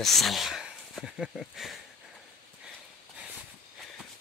Kesal.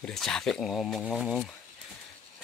Udah capek ngomong-ngomong,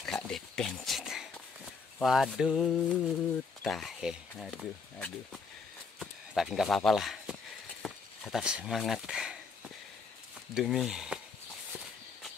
gak dipencet. Waduh, tahe, aduh. Tapi nggak apa-apa lah, tetap semangat demi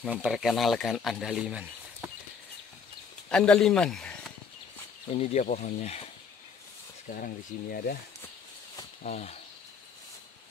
memperkenalkan andaliman. Andaliman, ini dia pohonnya. Sekarang di sini ada,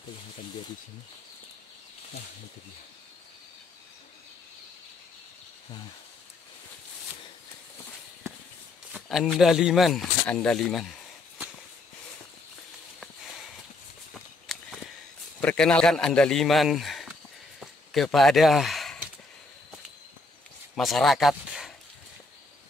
kelihatan dia di sini. Itu dia. Andaliman. Perkenalkan andaliman kepada masyarakat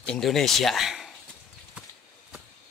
Indonesia.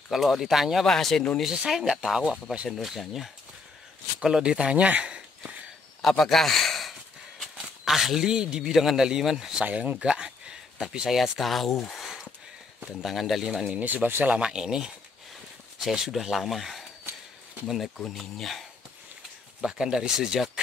Kalau ditanya bahasa Indonesia, saya nggak tahu apa bahasa Indonesianya. Kalau ditanya apakah ahli di bidang andaliman, saya enggak. Tapi saya tahu tentang andaliman ini sebab selama ini saya sudah lama menekuninya. Bahkan dari sejak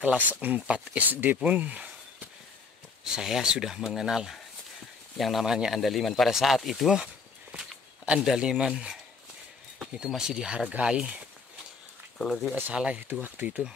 kelas 4 SD pun saya sudah mengenal yang namanya andaliman. Pada saat itu andaliman itu masih dihargai, kalau tidak salah itu waktu itu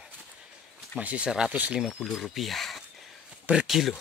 masih Rp150 per kilo.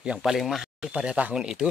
Yang paling mahal pada tahun itu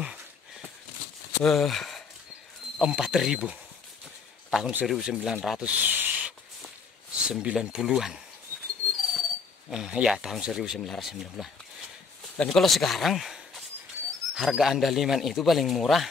4.000 tahun 1990-an. Ya, tahun 1990-an. Dan kalau sekarang harga andaliman itu paling murah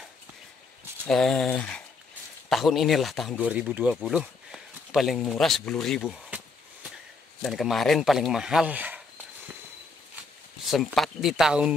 tahun inilah, tahun 2020 paling murah 10.000. Dan kemarin paling mahal sempat di tahun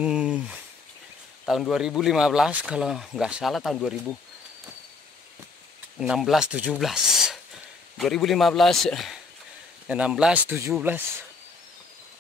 2015, kalau nggak salah tahun 2016, 17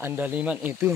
andaliman itu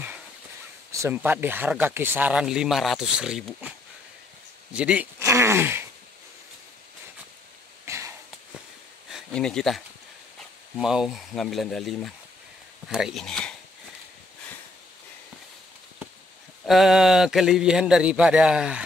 sempat di harga kisaran 500.000. Jadi ini kita mau ngambil andaliman hari ini. Kelebihan daripada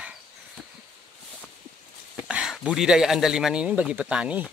budidaya andaliman ini bagi petani,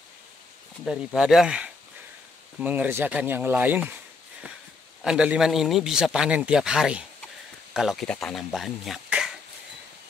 daripada mengerjakan yang lain, andaliman ini bisa panen tiap hari kalau kita tanam banyak.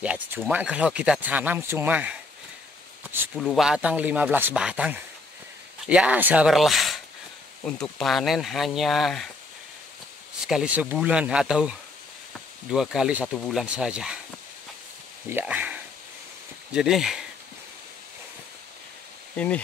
Ya cuma kalau kita tanam cuma 10 batang, 15 batang, ya sabarlah, untuk panen hanya sekali sebulan atau 2 kali 1 bulan saja. Ya, jadi ini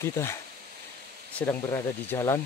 kita sedang berada di jalan,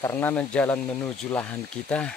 karena jalan menuju lahan kita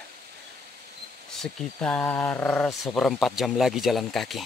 sekitar 1/4 jam lagi jalan kaki.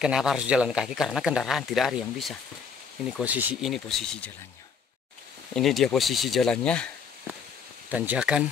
Kenapa harus jalan kaki? Karena kendaraan tidak ada yang bisa. Ini posisi jalannya. Ini dia posisi jalannya. Tanjakan,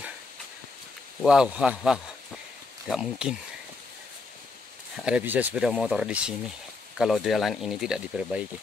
wow, gak mungkin ada bisa sepeda motor di sini kalau jalan ini tidak diperbaiki.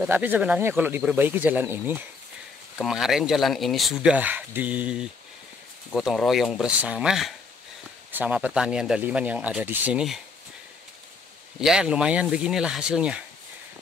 Tetapi sebenarnya kalau diperbaiki jalan ini, kemarin jalan ini sudah digotong royong bersama sama petani andaliman yang ada di sini. Ya lumayan beginilah hasilnya.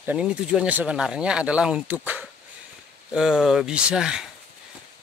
Dan ini tujuannya sebenarnya adalah untuk bisa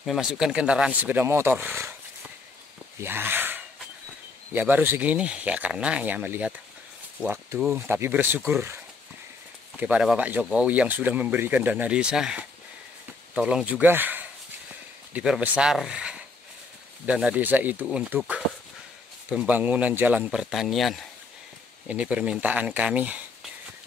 memasukkan kendaraan sepeda motor. Ya baru segini ya, karena ya melihat waktu, tapi bersyukur kepada Bapak Jokowi yang sudah memberikan dana desa. Tolong juga diperbesar dana desa itu untuk pembangunan jalan pertanian. Ini permintaan kami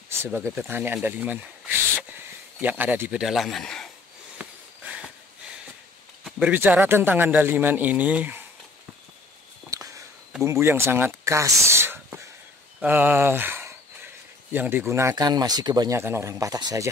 sebagai petani andaliman yang ada di pedalaman. Berbicara tentang andaliman ini, bumbu yang sangat khas yang digunakan masih kebanyakan orang Batak saja.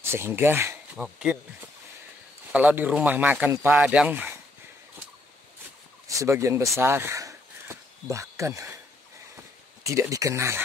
Sehingga mungkin kalau di rumah makan Padang sebagian besar bahkan tidak dikenal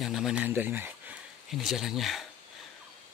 yang namanya andaliman. Ini jalannya,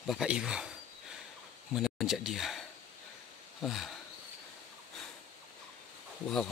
Bapak Ibu menanjak dia. Wow.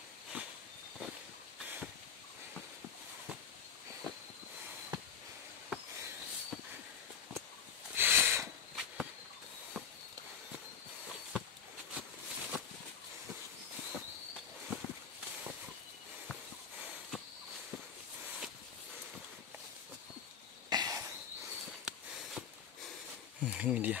Ini dia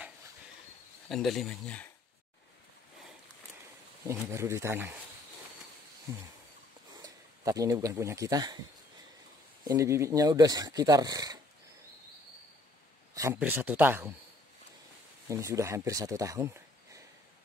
andalimannya. Ini baru ditanam. Tapi ini bukan punya kita. Ini bibitnya udah sekitar hampir 1 tahun. Ini sudah hampir 1 tahun.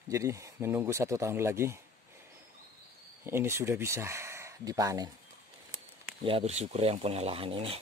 Jadi menunggu 1 tahun lagi, ini sudah bisa dipanen. Ya bersyukur yang punya lahan ini.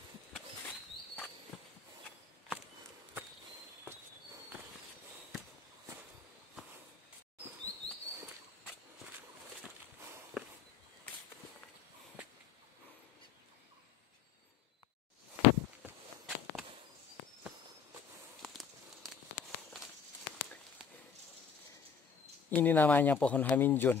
Ini namanya pohon haminjon.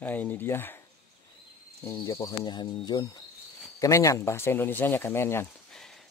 Nah ini dia. Ini dia pohonnya haminjon. Kemenyan, bahasa Indonesianya kemenyan.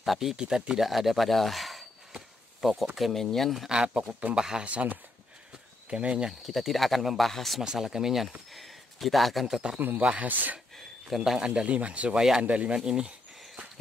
Tapi kita tidak ada pada pokok kemenyan, pokok pembahasan kemenyan. Kita tidak akan membahas masalah kemenyan. Kita akan tetap membahas tentang andaliman. Supaya andaliman ini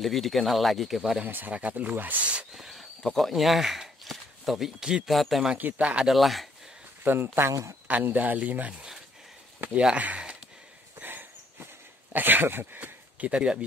lebih dikenal lagi kepada masyarakat luas. Pokoknya topik kita, tema kita adalah tentang andaliman. Ya, agar kita tidak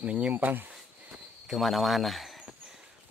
menyimpang kemana-mana.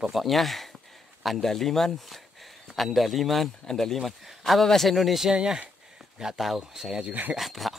Pokoknya andaliman. Apa bahasa Indonesianya? Nggak tahu. Saya juga nggak tahu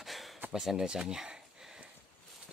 bahasa Indonesianya.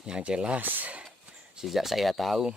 Yang jelas, sejak saya tahu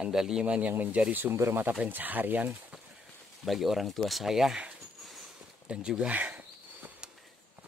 andaliman yang menjadi sumber mata pencaharian bagi orang tua saya, dan juga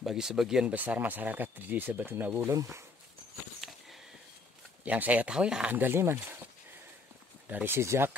bagi sebagian besar masyarakat di Sebatunabulun, yang saya tahu ya andaliman. Dari sejak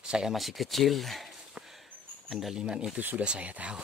saya masih kecil, andaliman itu sudah saya tahu.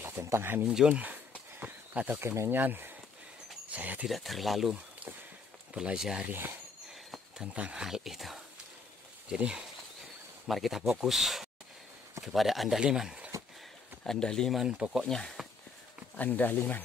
Kalau tentang haminjon atau kemenyan, saya tidak terlalu pelajari tentang hal itu. Jadi mari kita fokus kepada andaliman. Andaliman, pokoknya andaliman.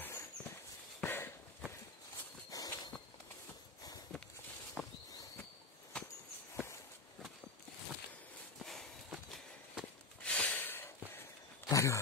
Aduh,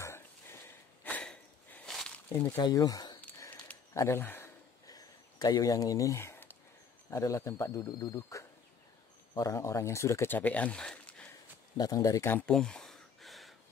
ini kayu adalah kayu yang ini adalah tempat duduk-duduk orang-orang yang sudah kecapean datang dari kampung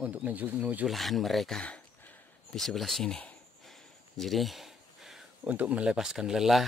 untuk menuju lahan mereka di sebelah sini. Jadi untuk melepaskan lelah,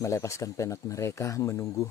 melepaskan penat mereka, menunggu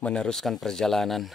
meneruskan perjalanan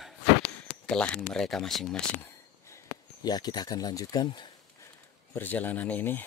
ke lahan mereka masing-masing. Ya, kita akan lanjutkan perjalanan ini.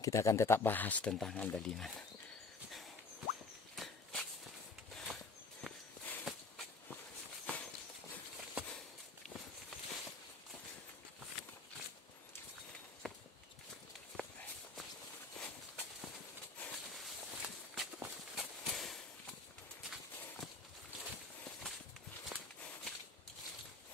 Kita akan tetap bahas tentang andaliman.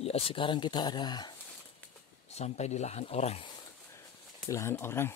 Ya, sekarang kita ada sampai di lahan orang. Di lahan orang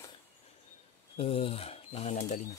lahan andaliman.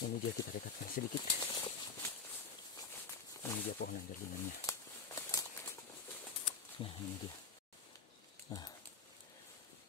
Ini dia, kita dekatkan sedikit. Ini dia pohon andalimannya. Nah, ini dia. Nah,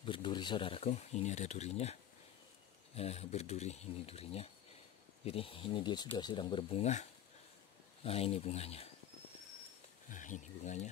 berduri saudaraku. Ini ada durinya. Berduri, ini durinya. Jadi ini dia sudah sedang berbunga. Nah, ini bunganya. Nah, ini bunganya.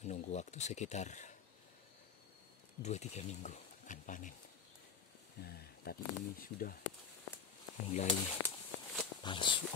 Menunggu waktu sekitar 2-3 minggu akan panen. Nah, tapi ini sudah mulai palsu.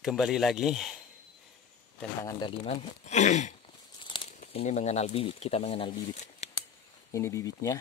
Kembali lagi tentang andaliman. Ini mengenal bibit, kita mengenal bibit. Ini bibitnya.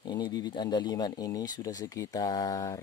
Ini bibit andaliman ini sudah sekitar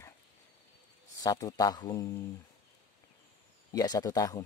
1 tahun. Ya, 1 tahun.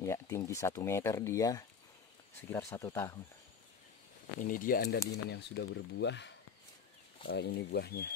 Ya, tinggi 1 meter dia, sekitar 1 tahun. Ini dia andaliman yang sudah berbuah. Ini buahnya.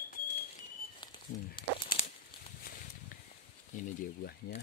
Ini dia buahnya.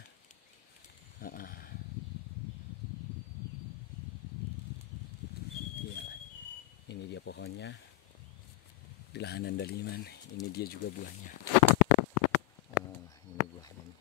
Ya, ini dia pohonnya. Di lahan andaliman, ini dia juga buahnya. Ini buahnya.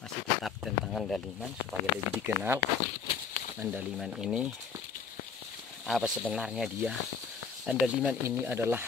Masih tetap tentang andaliman supaya lebih dikenal. Andaliman ini apa sebenarnya dia? Andaliman ini adalah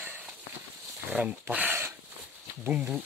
rempah bumbu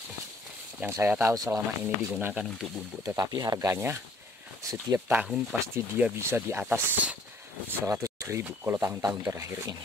yang saya tahu selama ini digunakan untuk bumbu, tetapi harganya setiap tahun pasti dia bisa di atas 100.000 kalau tahun-tahun terakhir ini.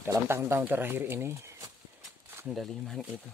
Dalam tahun-tahun terakhir ini andaliman itu,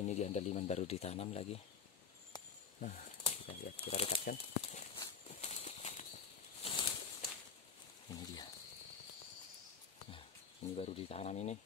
ini dia andaliman baru ditanam lagi. Nah, kita lihat, kita dekatkan. Ini dia. Nah, ini baru ditanam ini.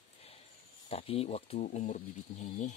Tapi waktu umur bibitnya ini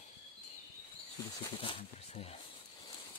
sudah sekitar hampir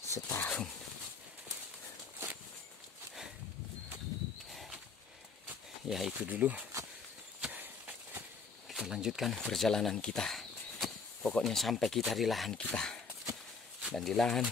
setahun. Ya, itu dulu. Kita lanjutkan perjalanan kita. Pokoknya sampai kita di lahan kita. Dan di lahan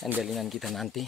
andaliman kita nanti,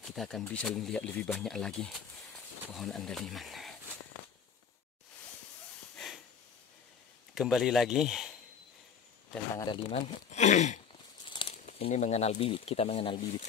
kita akan bisa melihat lebih banyak lagi pohon andaliman. Kembali lagi tentang andaliman. Ini mengenal bibit, kita mengenal bibit.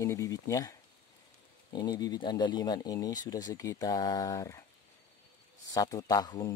Ini bibitnya. Ini bibit andaliman ini sudah sekitar 1 tahun.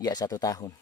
Ya, 1 tahun.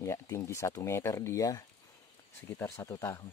Ya, tinggi 1 meter dia, sekitar 1 tahun.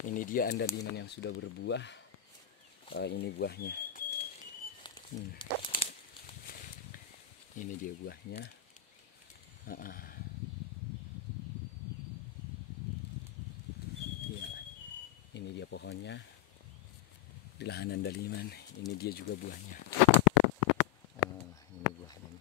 Ini dia andaliman yang sudah berbuah. Ini buahnya. Ini dia buahnya. Ya, ini dia pohonnya. Di lahan andaliman, ini dia juga buahnya. Ini buahnya.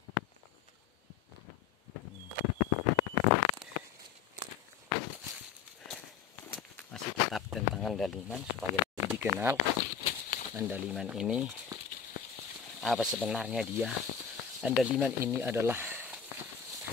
Masih tetap tentang andaliman supaya lebih dikenal. Andaliman ini apa sebenarnya dia? Andaliman ini adalah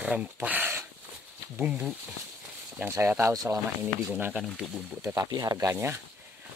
rempah bumbu yang saya tahu selama ini digunakan untuk bumbu, tetapi harganya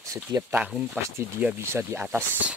setiap tahun pasti dia bisa di atas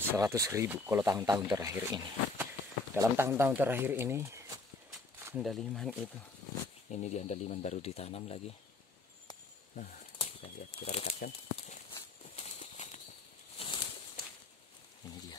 100.000 kalau tahun-tahun terakhir ini. Dalam tahun-tahun terakhir ini andaliman itu, ini dia andaliman baru ditanam lagi. Nah, kita lihat, kita dekatkan. Ini dia.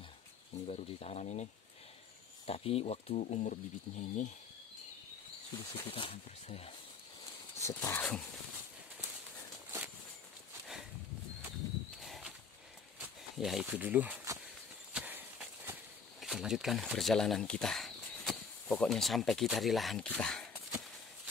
Nah, ini baru ditanam ini. Tapi waktu umur bibitnya ini sudah sekitar hampir setahun. Ya, itu dulu. Kita lanjutkan perjalanan kita. Pokoknya sampai kita di lahan kita.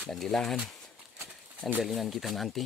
Dan di lahan andaliman kita nanti,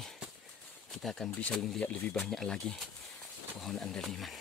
kita akan bisa melihat lebih banyak lagi pohon andaliman.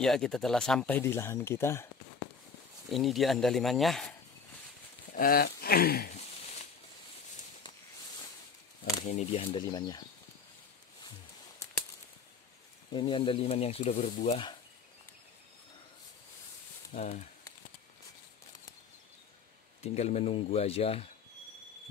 Ya, kita telah sampai di lahan kita. Ini dia andalimannya. Ini dia andalimannya. Ini andaliman yang sudah berbuah. tinggal menunggu aja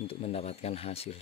untuk mendapatkan hasil.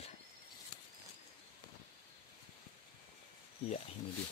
Iya, ini dia.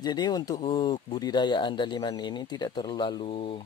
Jadi untuk budidaya andaliman ini tidak terlalu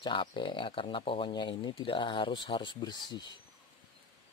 capek ya, karena pohonnya ini tidak harus bersih.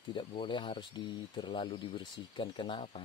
Tidak boleh harus terlalu dibersihkan. Kenapa?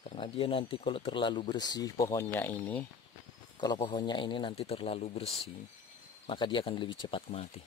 Karena dia nanti kalau terlalu bersih pohonnya ini, kalau pohonnya ini nanti terlalu bersih, maka dia akan lebih cepat mati.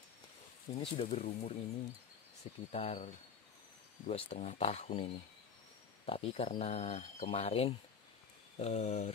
Ini sudah berumur ini sekitar 2,5 tahun ini. Tapi karena kemarin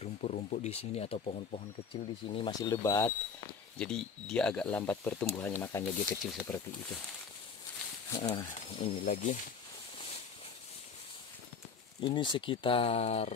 rumput-rumput di sini atau pohon-pohon kecil di sini masih lebat, jadi dia agak lambat pertumbuhannya, makanya dia kecil seperti itu. Ini lagi. Ini sekitar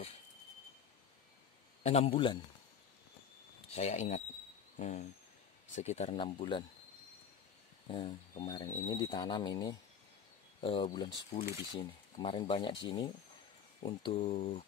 6 bulan. Saya ingat. Sekitar 6 bulan. Kemarin ini ditanam ini bulan 10 di sini. Kemarin banyak di sini untuk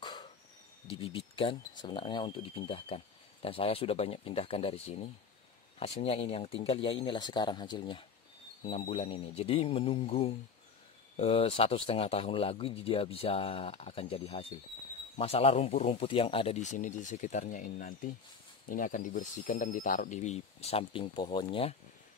dibibitkan, sebenarnya untuk dipindahkan. Dan saya sudah banyak pindahkan dari sini. Hasilnya ini yang tinggal, ya inilah sekarang hasilnya 6 bulan ini. Jadi menunggu 1,5 tahun lagi dia akan jadi hasil. Masalah rumput-rumput yang ada di sini di sekitarnya ini nanti ini akan dibersihkan dan ditaruh di samping pohonnya,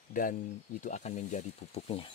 dan itu akan menjadi pupuknya.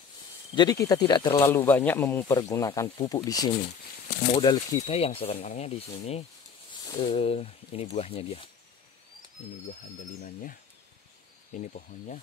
Jadi kita tidak terlalu banyak mempergunakan pupuk di sini. Modal kita yang sebenarnya di sini ini buahnya dia. Ini buah andalimannya. Ini pohonnya.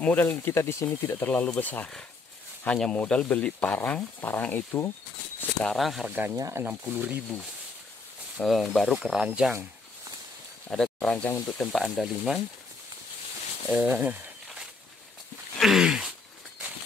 Modal kita di sini tidak terlalu besar. Hanya modal beli parang. Parang itu sekarang harganya 60.000. Baru keranjang. Ada keranjang untuk tempat andaliman.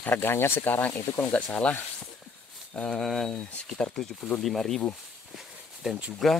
Harganya sekarang itu kalau nggak salah sekitar 75.000. Dan juga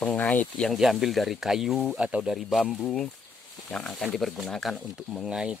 pengait yang diambil dari kayu atau dari bambu yang akan dipergunakan untuk mengait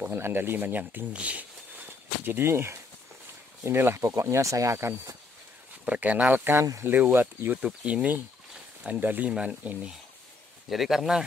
pohon andaliman yang tinggi. Jadi inilah pokoknya saya akan perkenalkan lewat YouTube ini andaliman ini. Jadi karena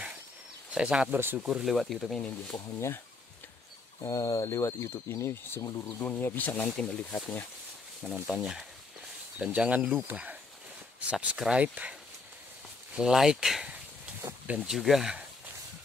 saya sangat bersyukur lewat YouTube ini, dia pohonnya lewat YouTube ini seluruh dunia bisa nanti melihatnya, menontonnya. Dan jangan lupa subscribe, like, dan juga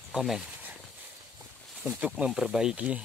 komen untuk memperbaiki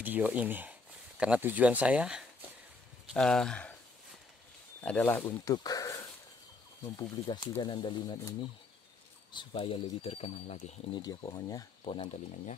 video ini. Karena tujuan saya adalah untuk mempublikasikan andaliman ini supaya lebih terkenal lagi. Ini dia pohonnya, pohon andalimannya.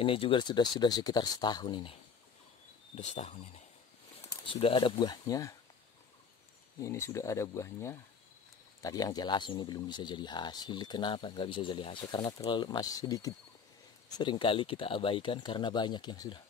Ini juga sudah sekitar setahun ini. Sudah setahun ini. Sudah ada buahnya. Ini sudah ada buahnya. Tadi yang jelas ini belum bisa jadi hasil. Kenapa nggak bisa jadi hasil? Karena masih sedikit. Seringkali kita abaikan karena banyak yang sudah.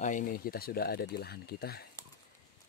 Ini kita sudah ada di lahan kita.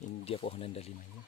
Ini dia pohon andalimannya.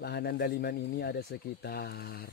Lahan andaliman ini ada sekitar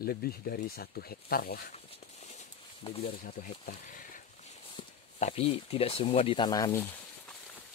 lebih dari 1 hektar lah. Lebih dari 1 hektar. Tapi tidak semua ditanami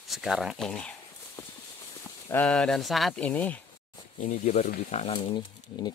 sekarang ini. Dan saat ini dia baru ditanam ini. Ini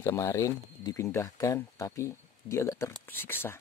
kemarin dipindahkan, tapi dia agak tersiksa.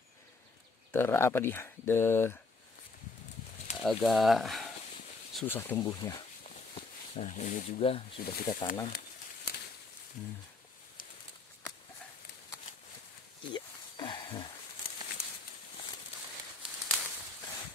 Agak susah tumbuhnya. Nah, ini juga sudah kita tanam. Iya.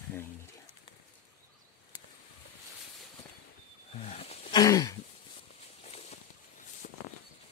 Nah, ini dia.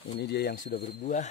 Ini dia yang sudah berbuah.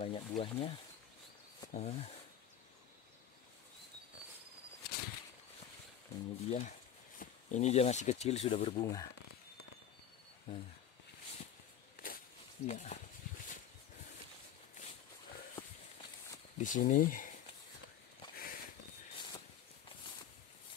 Banyak buahnya. Ini dia masih kecil sudah berbunga. Ya. Di sini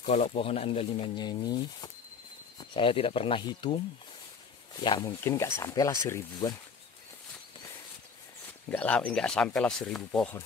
kalau pohon andalimannya ini saya tidak pernah hitung, ya mungkin nggak sampailah 1000-an, nggak sampailah 1000 pohon.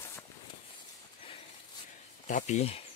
Tapi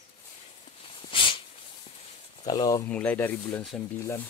kalau mulai dari bulan 9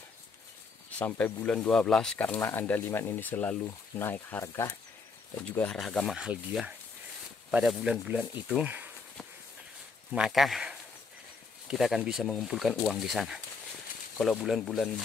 sampai bulan 12, karena andaliman ini selalu naik harga, dan juga harga mahal dia pada bulan-bulan itu, maka kita akan bisa mengumpulkan uang di sana. Kalau bulan-bulan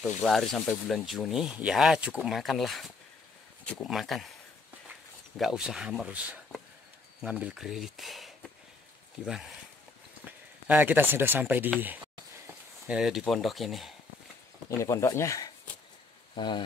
Februari sampai bulan Juni, ya cukup makan lah, cukup makan, nggak usah harus ngambil kredit, gimana? Nah, kita sudah sampai di pondok ini. Ini pondoknya. Nah,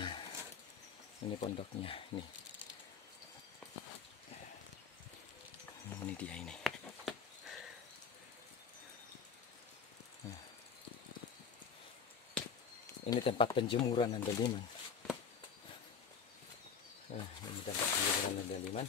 ini pondoknya. Ini dia ini. Nah, ini tempat penjemuran andaliman. Nah, ini tempat penjemuran andaliman.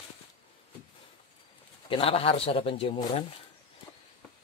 Kenapa harus ada penjemuran?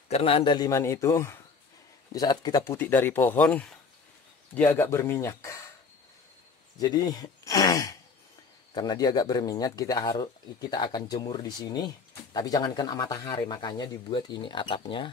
Karena andaliman itu di saat kita putik dari pohon, dia agak berminyak. Jadi karena dia agak berminyak, kita akan jemur di sini, tapi jangan kena matahari, makanya dibuat ini atapnya.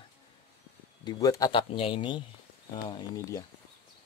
Dibuat atapnya ini. Nah, ini dia.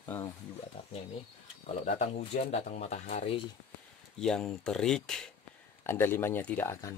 Nah, dibuat atapnya ini. Kalau datang hujan, datang matahari yang terik, andalimannya tidak akan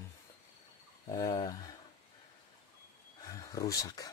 rusak.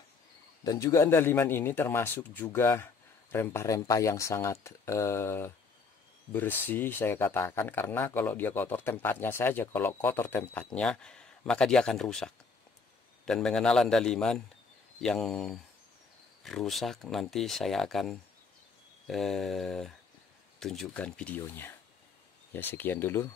Dan juga andaliman ini termasuk juga rempah-rempah yang sangat bersih, saya katakan, karena kalau dia kotor tempatnya saja, kalau kotor tempatnya maka dia akan rusak. Dan mengenal andaliman yang rusak nanti saya akan tunjukkan videonya. Ya, sekian dulu.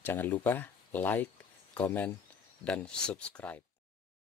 Jangan lupa like, comment, dan subscribe.